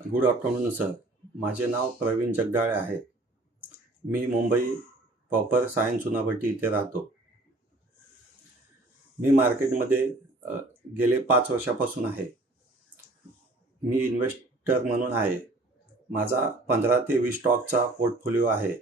Good afternoon sir. माझे नाव प्रवीण जगदाळे आहे. मी Mumbai proper science Chunabhatti इथे राहतो. मी मार्केटमध्ये गेले 5 वर्षापासून आहे. मी इन्व्हेस्टर म्हणून आहे. माझा 15 ते 20 स्टॉकचा पोर्टफोलिओ आहे.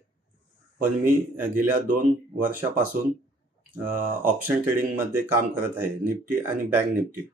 पण मी गेल्या 2 वर्षापासून ऑप्शन ट्रेडिंगमध्ये काम करत आहे. निफ्टी आणि बँक निफ्टी.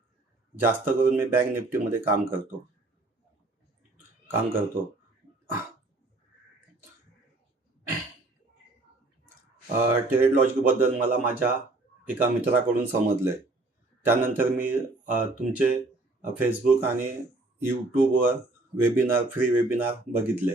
जास्त करून मी बँक निफ्टीमध्ये काम करतो. ट्रेड लॉजिकबद्दल मला माझ्या एका मित्राकडून समजलं आहे. त्यानंतर मी तुमचे फेसबुक आणि यूट्यूबवर फ्री वेबिनार बघितले.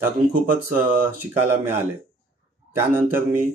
त्यातून खूपच शिकायला मिळाले. त्यानंतर मी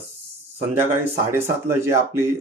संध्याकाळी 7:30ला जी आपली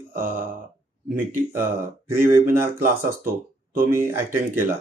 फ्री वेबिनार क्लास असतो तो मी अटेंड केला.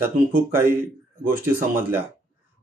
त्यातून खूप काही गोष्टी समजल्या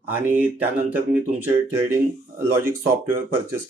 आणि त्यानंतर मी तुमचे ट्रेडिंग लॉजिक सॉफ्टवेअर परचेस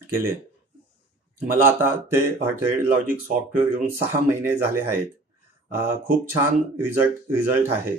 केले. मला आता ते ट्रेड लॉजिक सॉफ्टवेअर घेऊन 6 महिने झाले आहेत. खूप छान रिझल्ट आहे.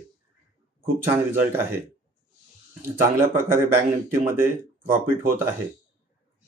चांगल्या प्रकारे बँक निफ्टीमध्ये प्रॉफिट होत आहे.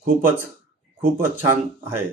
खूपच छान आहे.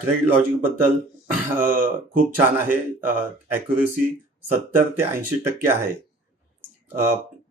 ट्रेड लॉजिकबद्दल खूप छान आहे. ॲक्युरेसी 70 ते 80% आहे.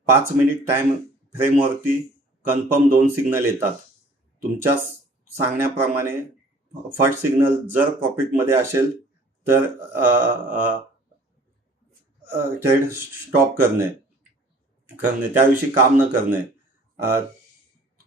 5 मिनिट टाईम फ्रेमवरती कन्फर्म 2 सिग्नल येतात. तुमच्या सांगण्याप्रमाणे फर्स्ट सिग्नल जर प्रॉफिटमध्ये असेल तर ट्रेड स्टॉप करणे, त्याविषयी काम न करणे.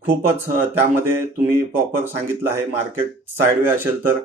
खूपच त्यामध्ये तुम्ही प्रॉपर सांगितलं आहे. मार्केट साईडवे असेल तर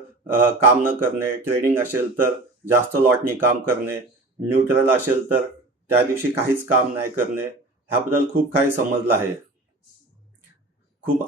काम न करणे, ट्रेडिंग असेल तर जास्त लॉटने काम करणे, न्यूट्रल असेल तर त्या दिवशी काहीच काम नाही करणे. ह्याबद्दल खूप काही समजलं आहे.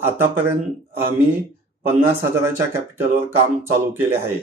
आतापर्यंत मी 50,000च्या कॅपिटलवर काम चालू केले आहे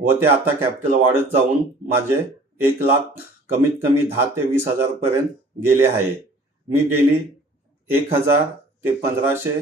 व ते आता कॅपिटल वाढत जाऊन माझे 1 लाख कमीत कमी 10 ते 20,000 पर्यंत गेले आहे. मी डेली 1,000 ते 1,500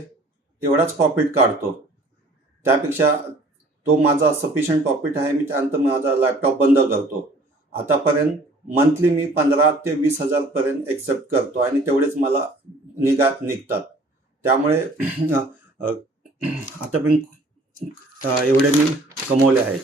एवढाच प्रॉफिट काढतो. त्यापेक्षा तो माझा सफिशियंट प्रॉफिट आहे. मी त्यानंतर माझा लॅपटॉप बंद करतो. आतापर्यंत मंथली मी 15 ते 20,000 पर्यंत एक्सेप्ट करतो आणि तेवढेच मला निघतात. त्यामुळे आतापर्यंत एवढे मी कमवले आहेत.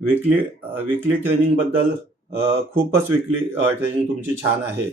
विकली ट्रेनिंगबद्दल खूपच विकली ट्रेनिंग तुमची छान आहे.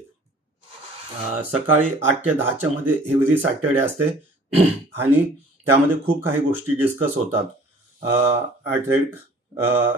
सकाळी 8 ते 10च्या मध्ये एव्हरी सॅटर्डे असते आणि त्यामध्ये खूप काही गोष्टी डिस्कस होतात.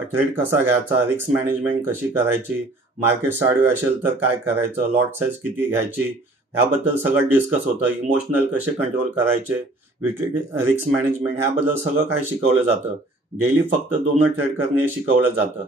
ट्रेड कसा घ्यायचा, रिस्क मॅनेजमेंट कशी करायची, मार्केट साईडवे असेल तर काय करायचं, लॉट साईज किती घ्यायची, ह्याबद्दल सगळं डिस्कस होतं. इमोशनल कसे कंट्रोल करायचे, रिस्क मॅनेजमेंट ह्याबद्दल सगळं काही शिकवलं जातं. डेली फक्त 2 ट्रेड करणे शिकवलं जातं.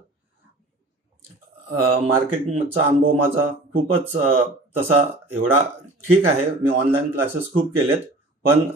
मार्केटचा अनुभव माझा खूपच तसा एवढा ठीक आहे. मी ऑनलाईन क्लासेस खूप केलेत, पण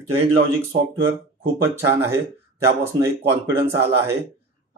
ट्रेड लॉजिक सॉफ्टवेअर खूपच छान आहे. त्यापासून एक कॉन्फिडन्स आला आहे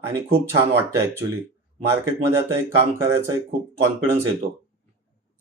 आणि खूप छान वाटतं. ॲक्च्युली मार्केटमध्ये आता एक काम करायचं खूप कॉन्फिडन्स येतो.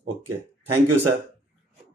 Okay, thank you sir.